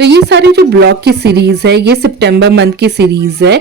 तो ये सारी जो ब्लॉग की सीरीज है ये सितंबर मंथ की सीरीज है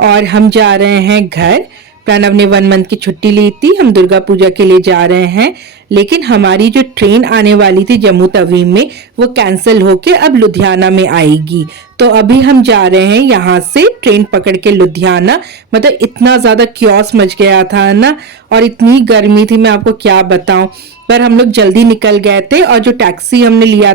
और हम जा रहे हैं घर। प्रणव ने 1 मंथ की छुट्टी ली थी, हम दुर्गा पूजा के लिए जा रहे हैं। लेकिन हमारी जो ट्रेन आने वाली थी जम्मू तवी में वो कैंसिल होके अब लुधियाना में आएगी। तो अभी हम जा रहे हैं यहाँ से ट्रेन पकड़ के लुधियाना। मतलब इतना ज्यादा क्योस मच गया था ना, और इतनी गर्मी थी मैं आपको क्या बताऊं। पर हम लोग जल्दी निकल गए थे और जो टैक्सी हमने लिया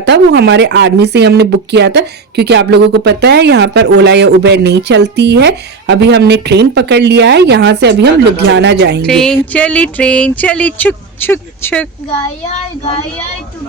था वो हमारे आर्मी से हमने बुक किया था, क्योंकि आप लोगों को पता है यहाँ पर ओला या उबेर नहीं चलती है। अभी हमने ट्रेन पकड़ लिया है, यहाँ से अभी हम लुधियाना जाएंगे। ट्रेन चली छुक छुक छुक। गाया गाया तुम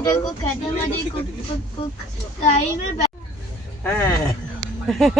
देखो कहते मदी कुक कुक कुक गाय में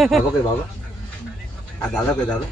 बाबा के बाबा आ दादा के दादा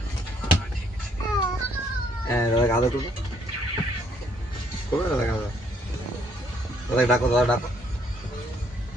दादा दादा तुम कौन दादा दादा डाको दादा डाको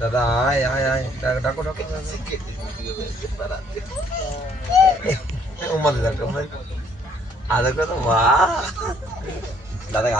दादा आए आए आए डाको डाको उम्र दादा उम्र आधा को तो वाह।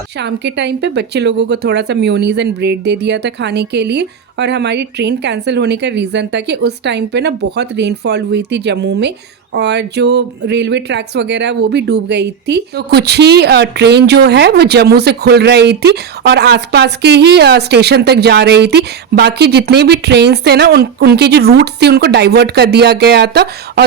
शाम के टाइम पे बच्चे लोगों को थोड़ा सा मेयोनीज एंड ब्रेड दे दिया था खाने के लिए। और हमारी ट्रेन कैंसिल होने का रीज़न था कि उस टाइम पे ना बहुत रेनफॉल हुई थी जम्मू में, और जो रेलवे ट्रैक्स वगैरह वो भी डूब गई थी। तो कुछ ही ट्रेन जो है वो जम्मू से खुल रही थी और आसपास के ही स्टेशन तक जा रही थी। बाकी जितने भी ट्रेन थे ना उनके जो रूट्स थे उनको डाइवर्ट कर दिया गया था और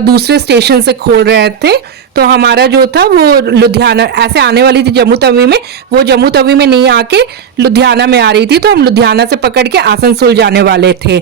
दूसरे स्टेशन से खोल रहे थे। तो हमारा जो था वो लुधियाना ऐसे आने वाली थी जम्मू तवी में, वो जम्मू तवी में नहीं आके लुधियाना में आ रही थी। तो हम लुधियाना से पकड़ के आसनसोल जाने वाले थे।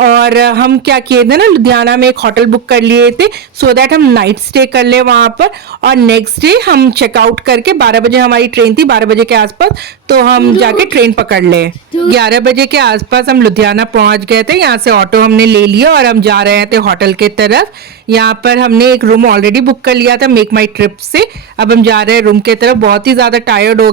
और हम क्या किए थे ना, लुधियाना में एक होटल बुक कर लिए थे सो दैट हम नाइट स्टे कर ले वहां पर, और नेक्स्ट डे हम चेकआउट करके 12 बजे हमारी ट्रेन थी, 12 बजे के आसपास, तो हम जाके ट्रेन पकड़ ले। 11 बजे के आसपास हम लुधियाना पहुंच गए थे। यहाँ से ऑटो हमने ले लिया और हम जा रहे थे होटल के तरफ। यहाँ पर हमने एक रूम ऑलरेडी बुक कर लिया था मेक माई ट्रिप से। अब हम जा रहे हैं रूम के तरफ। बहुत ही ज़्यादा टायर्ड हो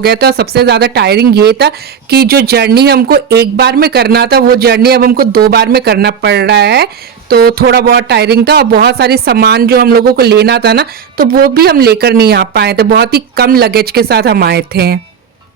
गया था और सबसे ज़्यादा टायरिंग ये था कि जो जर्नी हमको एक बार में करना था वो जर्नी अब हमको 2 बार में करना पड़ रहा है। तो थोड़ा बहुत टायरिंग था और बहुत सारे सामान जो हम लोगों को लेना था ना, तो वो भी हम लेकर नहीं आ पाए थे। बहुत ही कम लगेज के साथ हम आए थे।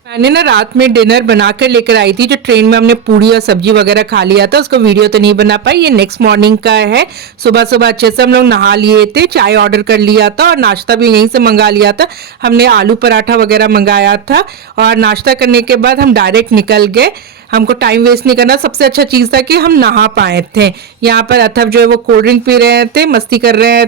मैंने ना रात में डिनर बनाकर लेकर आई थी, जो ट्रेन में हमने पूड़ी और सब्जी वगैरह खा लिया था, उसको वीडियो तो नहीं बना पाई। ये नेक्स्ट मॉर्निंग का है। सुबह सुबह अच्छे से हम लोग नहा लिए थे, चाय ऑर्डर कर लिया था और नाश्ता भी यहीं से मंगा लिया था। हमने आलू पराठा वगैरह मंगाया था और नाश्ता करने के बाद हम डायरेक्ट निकल गए। हमको टाइम वेस्ट नहीं करना। सबसे अच्छा चीज़ था कि हम नहा पाए थे। यहाँ पर अथर्व जो है वो कोल्ड ड्रिंक पी रहे थे, मस्ती कर रहे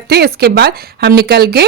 थे। इसके बाद हम निकल गए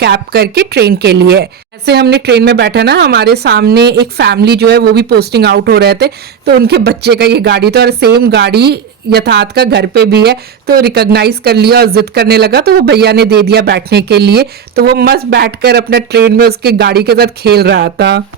कैब करके ट्रेन के लिए। ऐसे हमने ट्रेन में बैठा ना, हमारे सामने एक फैमिली जो है वो भी पोस्टिंग आउट हो रहे थे, तो उनके बच्चे का ये गाड़ी था और सेम गाड़ी यथार्थ का घर पे भी है। तो रिकॉग्नाइज कर लिया और जिद करने लगा, तो वो भैया ने दे दिया बैठने के लिए। तो वो मस्त बैठकर अपना ट्रेन में उसके गाड़ी के साथ खेल रहा था।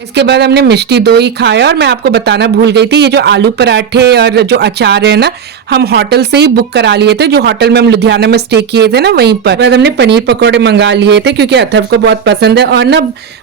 इसके बाद हमने मिष्टी दोई खाया। और मैं आपको बताना भूल गई थी, ये जो आलू पराठे और जो अचार है ना, हम होटल से ही बुक करा लिए थे। जो होटल में हम लुधियाना में स्टे किए थे ना, वहीं पर। बाद हमने पनीर पकौड़े मंगा लिए थे क्योंकि अथर्व को बहुत पसंद है। और ना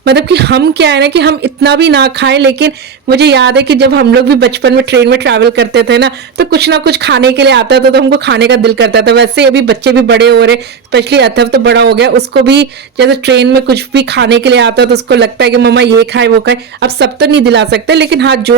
मतलब कि हम क्या है ना कि हम इतना भी ना खाएं, लेकिन मुझे याद है कि जब हम लोग भी बचपन में ट्रेन में ट्रैवल करते थे ना, तो कुछ ना कुछ खाने के लिए आता था, तो हमको खाने का दिल करता था। वैसे अभी बच्चे भी बड़े हो रहे, स्पेशली अथर्व तो बड़ा हो गया, उसको भी जैसे ट्रेन में कुछ भी खाने के लिए आता है तो उसको लगता है कि मम्मा ये खाए वो खाए। अब सब तो नहीं दिला सकते, लेकिन हाँ जो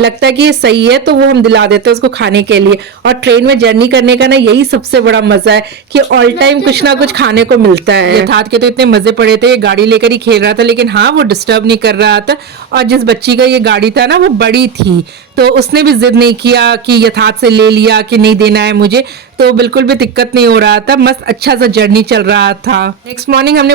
लगता है कि ये सही है तो वो हम दिला देते हैं उसको खाने के लिए। और ट्रेन में जर्नी करने का ना यही सबसे बड़ा मजा है कि ऑल टाइम कुछ ना कुछ खाने को मिलता है। यथार्थ के तो इतने मजे पड़े थे, ये गाड़ी लेकर ही खेल रहा था, लेकिन हाँ वो डिस्टर्ब नहीं कर रहा था। और जिस बच्ची का ये गाड़ी था ना वो बड़ी थी, तो उसने भी जिद नहीं किया कि यथार्थ से ले लिया कि नहीं देना है मुझे। तो बिल्कुल भी दिक्कत नहीं हो रहा था, मस्त अच्छा सा जर्नी चल रहा था। नेक्स्ट मॉर्निंग हमने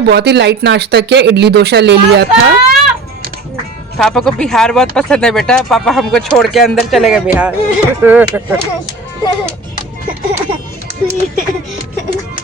बहुत ही लाइट नाश्ता किया, इडली डोसा ले लिया था। पापा को बिहार बहुत पसंद है बेटा, पापा हमको छोड़ के अंदर चले गए बिहार।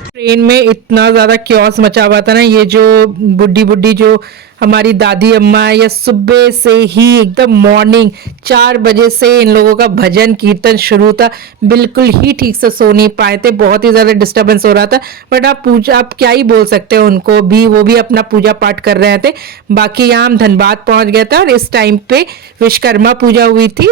ट्रेन में इतना ज्यादा क्योस मचा हुआ था ना, ये जो बुड्ढी जो हमारी दादी अम्मा या सुबह से ही एकदम मॉर्निंग 4 बजे से इन लोगों का भजन कीर्तन शुरू था। बिल्कुल ही ठीक से सो नहीं पाए थे, बहुत ही ज्यादा डिस्टरबेंस हो रहा था। बट आप क्या ही बोल सकते हो उनको भी, वो भी अपना पूजा पाठ कर रहे थे। बाकी यहाँ हम धनबाद पहुंच गया था और इस टाइम पे विश्वकर्मा पूजा हुई थी,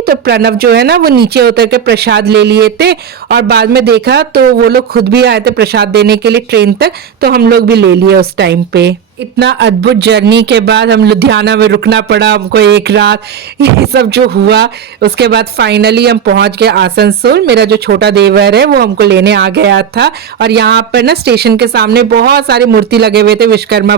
तो प्रणव जो है ना वो नीचे उतर के प्रसाद ले लिए थे। और बाद में देखा तो वो लोग खुद भी आए थे प्रसाद देने के लिए ट्रेन तक, तो हम लोग भी ले लिए उस टाइम पे। इतना अद्भुत जर्नी के बाद हम लुधियाना में रुकना पड़ा हमको एक रात, ये सब जो हुआ। उसके बाद फाइनली हम पहुंच गए आसनसोल। मेरा जो छोटा देवर है वो हमको लेने आ गया था, और यहाँ पर ना स्टेशन के सामने बहुत सारे मूर्ति लगे हुए थे विश्वकर्मा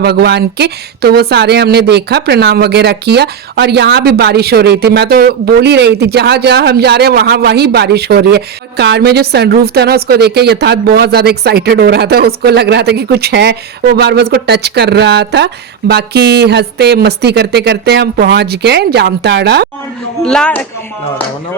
भगवान के, तो वो सारे हमने देखा, प्रणाम वगैरह किया। और यहाँ भी बारिश हो रही थी, मैं तो बोल ही रही थी जहाँ जहाँ हम जा रहे हैं वहाँ वहीं बारिश हो रही है। और कार में जो सनरूफ था ना, उसको देख के यथार्थ बहुत ज्यादा एक्साइटेड हो रहा था, उसको लग रहा था कि कुछ है, वो बार बार उसको टच कर रहा था। बाकी हंसते मस्ती करते करते हम पहुंच गए जामताड़ा।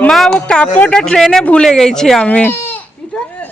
माँ वो कापोटा ट्रेने भूले गई थी हमें,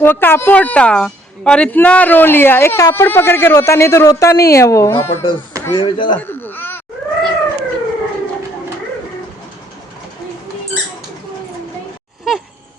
वो कापोटा, और इतना रो लिया। एक कापड़ पकड़ के रोता, नहीं तो रोता नहीं है वो।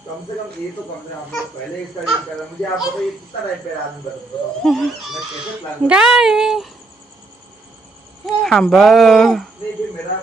कम से कम ये तो कम से आप लोग पहले इसका यूज कर रहे हैं। मुझे आप बताइए कितना टाइम पे आदमी बताओ मैं कैसे प्लान गाय हम नहीं फिर मेरा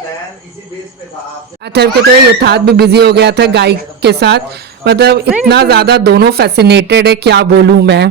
प्लान इसी बेस पे था आपसे। अथर्व के तो यथार्थ भी बिजी हो गया था गाय के साथ, मतलब इतना ज्यादा दोनों फैसिनेटेड है, क्या बोलूं मैं।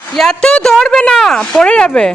या तो दौड़ ना पड़े जाबे।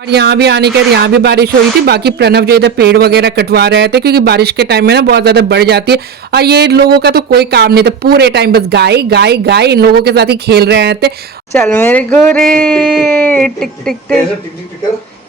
और यहाँ भी आने के बाद यहाँ भी बारिश हो रही थी। बाकी प्रणव जो इधर पेड़ वगैरह कटवा रहे थे, क्योंकि बारिश के टाइम में ना बहुत ज्यादा बढ़ जाती है, और ये लोगों का तो कोई काम नहीं था, पूरे टाइम बस गाय गाय गाय इन लोगों के साथ ही खेल रहे थे। चल मेरे गोरे, टिक टिक टिक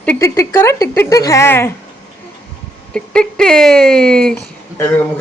टिक टिक टिक करो, टिक टिक टिक है, टिक टिक टिक।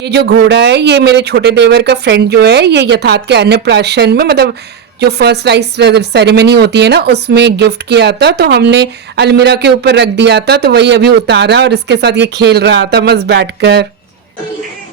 ये जो घोड़ा है ये मेरे छोटे देवर का फ्रेंड जो है, ये यथार्थ के अन्नप्राशन में, मतलब जो फर्स्ट राइस सेरेमनी होती है ना, उसमें गिफ्ट किया था, तो हमने अलमीरा के ऊपर रख दिया था, तो वही अभी उतारा और इसके साथ ये खेल रहा था मस्त बैठकर।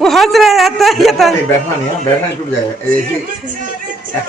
वो हंस रहा था यथार्थ। बैठना नहीं है, बैठना टूट जाएगा।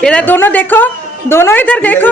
इधर दोनों देखो, दोनों इधर देखो।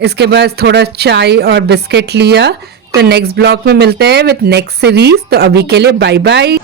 इसके बाद थोड़ा चाय और बिस्किट लिया। तो नेक्स्ट ब्लॉग में मिलते हैं विद नेक्स्ट सीरीज। तो अभी के लिए बाय बाय।